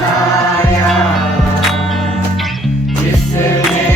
बनाया, जिसने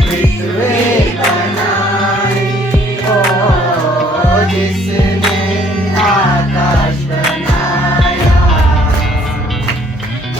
पृथ्वी बनाई, ओ जिसने आकाश बनाया,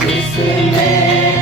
जिसने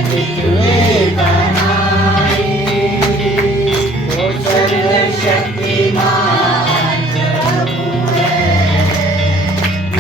पृथ्वी बनाई, वो सर्वशक्तिमान प्रभु है,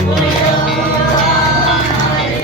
वो यहोवा हमारे।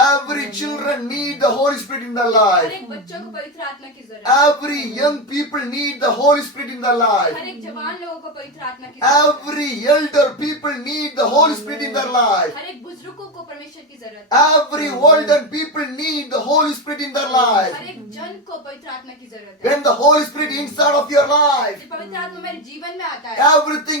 Every children need the Holy Spirit in their life. हर एक बच्चों को पवित्र आत्मा की जरूरत है। Every young people need the Holy Spirit in their life. हर एक जवान लोगों को पवित्र आत्मा की जरूरत है। Every elder people need the Holy Spirit in their life. हर एक बुजुर्गों को परमेश्वर की जरूरत है। Every older people need the Holy Spirit in their life. हर एक जन को पवित्र आत्मा की जरूरत है। When the Holy Spirit inside of your life, जब पवित्र आत्मा मेरे जीवन में आता है, everything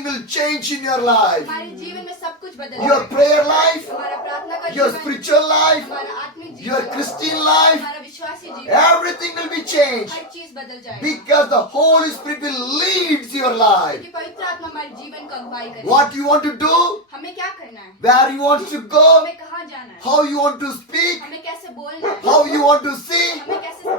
will change in your life. हमारे जीवन में सब कुछ बदल Your जाएगा। prayer life, हमारा प्रार्थना का your जीवन, spiritual life, हमारा आत्मिक your जीवन, Christian life, हमारा विश्वासी जीवन, everything will be changed हर चीज बदल जाएगा। because the Holy Spirit will lead your life. क्योंकि पवित्र आत्मा हमारे जीवन को अगुवाई करेगा। What you want to do, हमें क्या करना है? where you want to go, हमें कहाँ जाना है? how you want to speak, हमें कैसे बोलना है? how you want to sing, हमें कैसे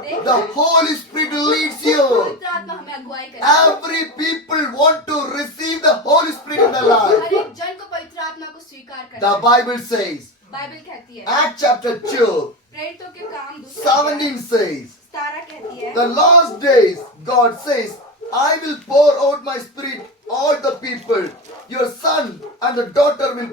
देखना the है? Holy Spirit leads you. पवित्र आत्मा हमें अगुवाई करेगा। Every people want to receive the Holy Spirit in their her life. एक जन को पवित्र आत्मा को स्वीकार करना The है। Bible says, बाइबल कहती है, Acts chapter 2, प्रेरितों के काम 17 says, 17 कहती है, the last days, God says, I will pour out my spirit all the people. Your son and the daughter will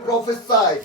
prophesy.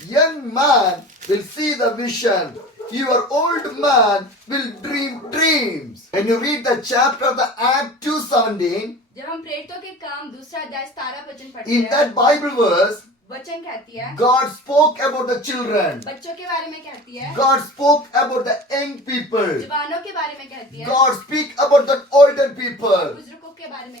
Young man will see the vision. Your old man will dream dreams. When you read the chapter of the Act 2:17, जब हम प्रेरितों के काम 2 अध्याय 17 वचन पढ़ते in हैं, that Bible verse, वचन कहती है, God spoke about the children. बच्चों के बारे में कहती है, God spoke about the young people. जवानों के बारे में कहती है, God speak about the older people. बुजुर्गों के बारे में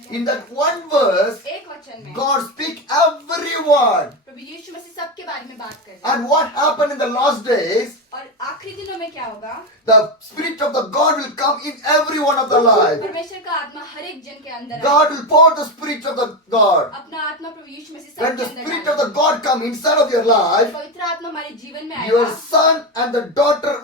कहती In है। that one verse, एक वचन में God speak everyone. प्रभु यीशु मसीह सबके बारे में बात कर रहे हैं। And what happened in the last days, और आखिरी दिनों में क्या होगा? the Spirit of the God will come in every one of the life. परमेश्वर का आत्मा हर एक जन के अंदर God आएगा। will pour the Spirit of the God. अपना आत्मा प्रभु यीशु मसीह When सबके the अंदर Spirit डालेगा। of the God come inside of your life, पवित्र आत्मा हमारे जीवन में your आएगा। son and the daughter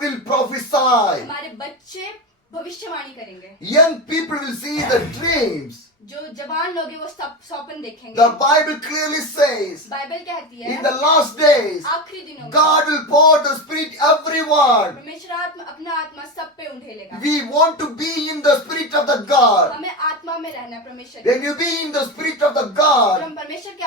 will prophesy. हमारे बच्चे भविष्यवाणी करेंगे। Young people will see the dreams. जो जवान लोग हैं वो स्वप्न देखेंगे। The Bible clearly says, Bible कहती है, in the last days, आखिरी दिनों में God will pour the Spirit everyone. परमेश्वर आत्मा अपना आत्मा सब पे उंडेलेगा। We want to be in the Spirit of the God. हमें आत्मा में रहना है परमेश्वर के। When you be in the Spirit of the जब God, हम परमेश्वर के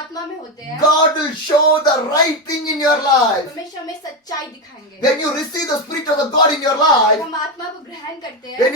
आत्मा में होते हैं, God will show the right thing in your life. परमेश्वर हमें सच्चाई दिखाएंगे। When you receive the Spirit of the God in your जब life, हम आत्मा को ग्रहण करते हैं, when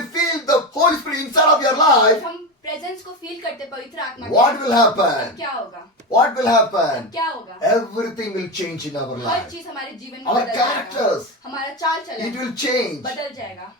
you feel the Holy Spirit inside of your life, हम प्रेजेंस को फील करते हैं पवित्र आत्मा के। what will अब happen? क्या होगा? What will अब happen? क्या होगा? Everything will change in our her life. चीज हमारे जीवन में Our बदल जाएगा। characters, हमारा चाल it चलन will change. बदल जाएगा।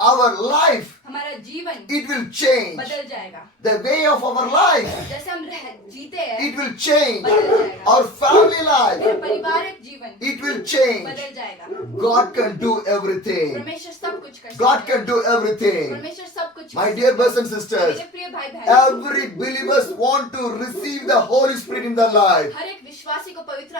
Our life, हमारा जीवन it will change. बदल जाएगा। The way of our life, जैसे हम जीते हैं, it will change. बदल जाएगा। Our family life, मेरा पारिवारिक जीवन it will change. बदल जाएगा। God can do everything. परमेश्वर सब कुछ कर God सकता है। can do everything. परमेश्वर सब कुछ My कर dear सकता brothers है। and sisters, मेरे प्रिय भाई बहन, every believers want to receive the Holy Spirit in their life. हर एक विश्वासी को पवित्र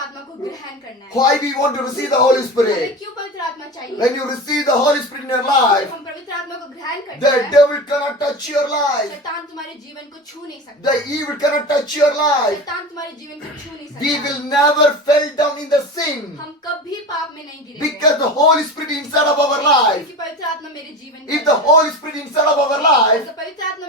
आत्मा को ग्रहण करना है। Why we want to receive the Holy हमें Spirit? क्यों पवित्र आत्मा चाहिए? When you receive the Holy Spirit in your जब life, हम पवित्र आत्मा को ग्रहण करते the हैं, devil cannot touch your life. शैतान तुम्हारे जीवन को छू नहीं सकता। The evil cannot touch your life. शैतान तुम्हारे जीवन को छू नहीं We सकता। will never fall down in the sin हम कभी पाप में नहीं गिरेंगे। because the Holy Spirit inside of our life. क्योंकि पवित्र आत्मा मेरे जीवन में If the है। Holy Spirit inside of our life, अगर पवित्र आत्मा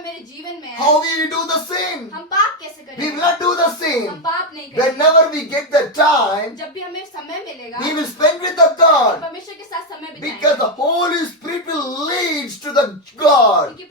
मेरे जीवन में है, how we do the sin? हम पाप कैसे We will करेंगे? not do the हम sin. पाप नहीं करेंगे। Whenever we get the time, जब भी हमें समय मिलेगा, we will spend with the God परमेश्वर के साथ समय because बिताएंगे। the Holy Spirit will lead to the God. क्योंकि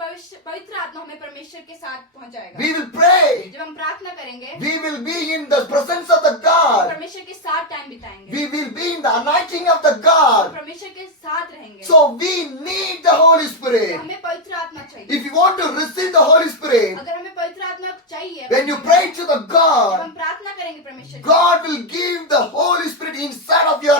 पवित्र आत्मा हमें परमेश्वर के साथ पहुंचाएगा। We will pray. जब हम प्रार्थना करेंगे, We will be in the presence of the God. परमेश्वर के साथ टाइम बिताएंगे। We will be in the anointing of the God. परमेश्वर के साथ रहेंगे। So we need the Holy तो Spirit. हमें पवित्र आत्मा चाहिए। If you want to receive the Holy Spirit, अगर हमें पवित्र आत्मा चाहिए, when you pray to the जब God, हम प्रार्थना करेंगे परमेश्वर की, God will give the Holy Spirit inside of your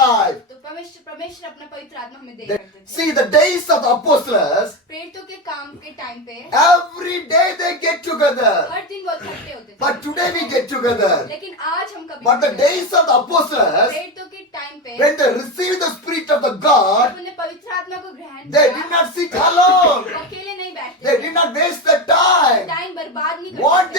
life. तो परमेश्वर अपना पवित्र आत्मा हमें दे करते थे। See, the days of the apostles, प्रेरितों के काम के टाइम पे every day they get together. हर दिन वो इकट्ठे होते थे। But today we get together. लेकिन आज हम कभी But the नहीं days of the apostles, प्रेरितों के टाइम पे when they received the Spirit of the God, जब उन्हें पवित्र आत्मा को ग्रहण they किया, did not sit alone. वो अकेले नहीं बैठते They थे। did not waste their time. Time बर्बाद नहीं What करते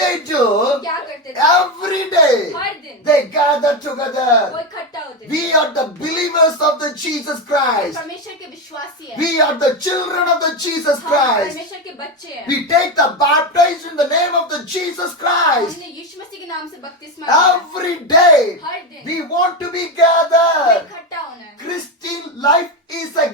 थे। they do, क्या करते थे? every day, हर दिन they gather वो together. इकट्ठा होते थे। We are the believers of the Jesus Christ. परमेश्वर के विश्वासी हैं। We are the children of the Jesus हम Christ. परमेश्वर के बच्चे हैं। We take the baptism in the name of the Jesus Christ. हमने यीशु मसीह के नाम से बपतिस्मा लिया। Every day, हर दिन we want to be हमें gathered. इकट्ठा होना है। Christian life is a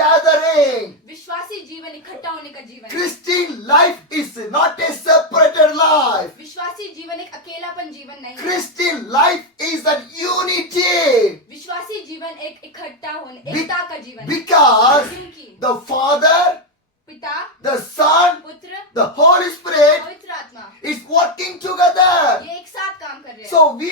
gathering. विश्वासी जीवन इकट्ठा होने का जीवन है। Christian life is not a separated life. विश्वासी जीवन एक अकेलापन जीवन नहीं है। Christian life is an unity. विश्वासी जीवन एक इकट्ठा होने Be- एकता का जीवन है। Because क्योंकि the Father, पिता, the Son, पुत्र, the Holy Spirit पवित्र आत्मा is working together. ये एक साथ काम कर रहे हैं। So we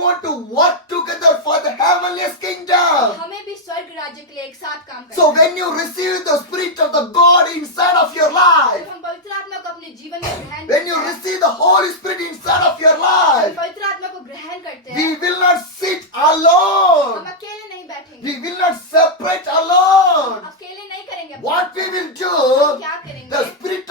want to work together for the heavenly kingdom. हमें भी स्वर्ग राज्य के लिए एक साथ काम करना So है। when you receive the Spirit of the God inside of your life, जब हम पवित्र आत्मा को अपने जीवन में ग्रहण when you करते हैं, receive the Holy Spirit inside of your हम life, पवित्र आत्मा को ग्रहण करते we हैं, will not sit हम alone. अकेले नहीं बैठेंगे, We will not separate alone. अकेले नहीं करेंगे अपने What आप we को। will हम do, क्या करेंगे? the Spirit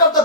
of the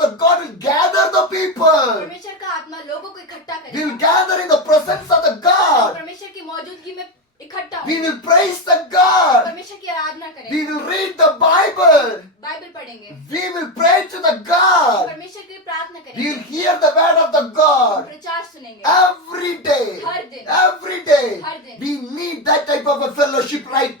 God will gather the people. परमेश्वर का आत्मा लोगों को इकट्ठा We will करेगा। gather in the presence of the God. परमेश्वर की मौजूदगी में इकट्ठा We होंगे। will praise the God. परमेश्वर की आराधना We करेंगे, will read the Bible. Bible पढ़ेंगे, We will pray to the God. परमेश्वर के लिए प्रार्थना We will करेंगे, hear the word of the God. प्रचार सुनेंगे। Every day. हर दिन, Every day. हर दिन। We need that type of a fellowship right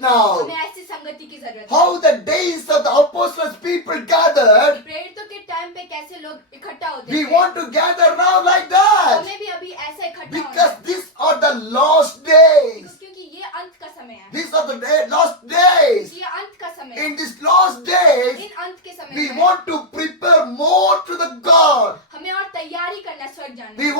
now. हमें ऐसी संगति की जरूरत है। How the days of the apostles people gathered, प्रेरितों के टाइम पे कैसे लोग इकट्ठा होते we थे, want to gather now like that. हमें भी अभी ऐसा इकट्ठा होना Because है। these are the last days. क्योंकि ये अंत का समय है, These are the last days. ये अंत का समय है। In these last days, इन अंत के समय we में want to prepare more to the God. हमें और तैयारी करना है स्वर्ग जाने We की।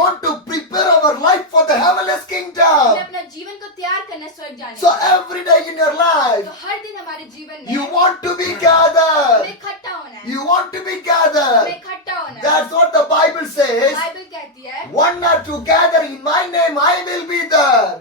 want to prepare our life for the heavenly हमें kingdom. अपना जीवन को तैयार करना है स्वर्ग जाने So के लिए। every day in your तो life, हर दिन हमारे जीवन में you want to be हमें gathered. इकट्ठा होना है, You want to be हमें gathered. इकट्ठा होना है। That's what the Bible says. Bible कहती है, One or two gather in my name, I will be there.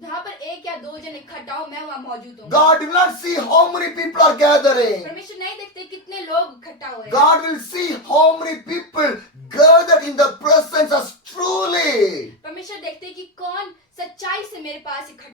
जहाँ पर एक या दो जन इकट्ठा हो, मैं वहाँ मौजूद हूँ। God will not see how many people are gathering. परमेश्वर नहीं देखते कितने लोग इकट्ठा हुए हैं। God will see how many people gathered in the presence as truly. परमेश्वर देखते कि कौन सच्चाई से मेरे पास इकट्ठा